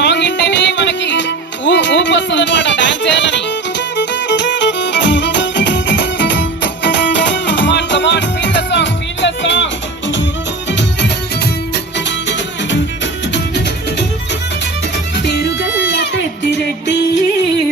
Song వింటేనే మనకి ఊపు వస్తుంది అనమాట డాన్స్ చేయాలని.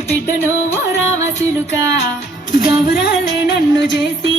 బిడ్డను ఓ రామసిలుక గౌరాలే నన్ను చేసి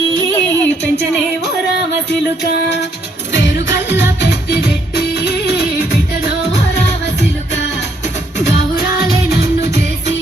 పెంచనే ఓ రామసిలుక పేరుగల్ల పెద్దిరెడ్డి బిడ్డను ఓ రామసిలుక గౌరాలే నన్ను చేసి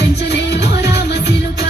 పెంచనే ఓ రామసిలుక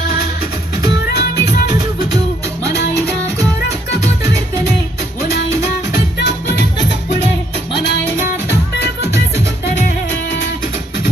కూరాని చదువుతూ మా నాయన కోరొక్క కూత విర్తనే ఓ నాయన పెద్దప్పులంత తప్పుడే మా నాయన తప్పే గుప్పేసుకుంటారే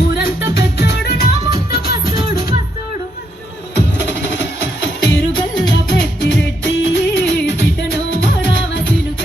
ఊరంతా పెద్దోడు నా ముందు బస్సోడు బస్సోడు పేరుగల్ల పెద్దిరెడ్డి బిడ్డను ఓ రామసిలుక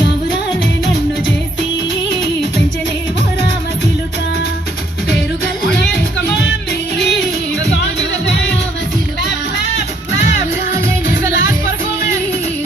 గౌరాలే నన్ను చేసి పెంచనే ఓ రామసిలుక పేరుగల్ల పెద్దిరెడ్డి బిడ్డను ఓ రామసిలుక గౌరాలే నన్ను చేసి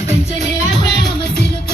పెంచనే ఓ రామసిలుక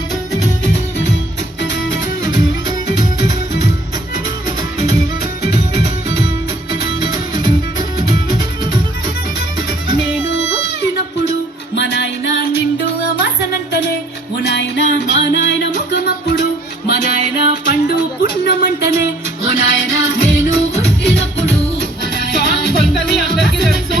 నేను పుట్టినప్పుడు మా నాయన నిండు అమాసనంటనే ఓ నాయన మా నాయన ముఖమప్పుడు మా నాయన పండు పున్నమంటనే ఓ నాయన నేను పుట్టినప్పుడు మా నాయన సాంగ్ కొత్తది అందరికీ తెలుసు.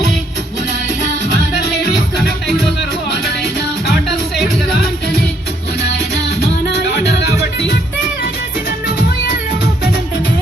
ఓ నాయన అందరు లేడీస్ కనెక్ట్ అయిపోతారు ఆల్రెడీ. డాటర్ సైడ్ కదా, అంటనే ఓ నాయన మా నాయన డాటర్ కాబట్టి కట్టేలా చేసి నన్ను ఊయల్లో ఊపెనంటనే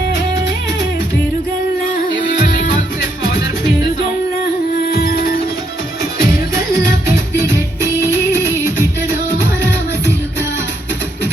పేరుగల్ల everybody calls their father with the song. పేరుగల్ల Peddireddy బిడ్డను ఓ రామసిలుక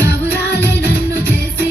గౌరాలే నన్ను చేసి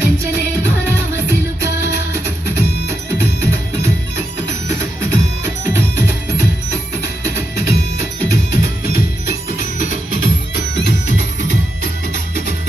పెంచనే ఓ రామసిలుక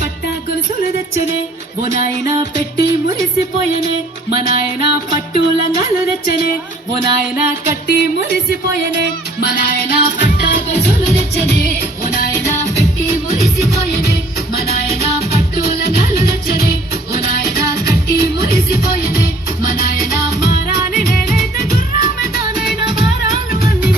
పట్టా గొలుసులు తెచ్చనే ఓ నాయన పెట్టి మురిసిపోయనే మా నాయన పట్టు లంగాలు తెచ్చనే ఓ నాయన కట్టి మురిసిపోయనే మా నాయన పట్టా గొలుసులు తెచ్చనే ఓ నాయన పెట్టి మురిసిపోయనే మా నాయన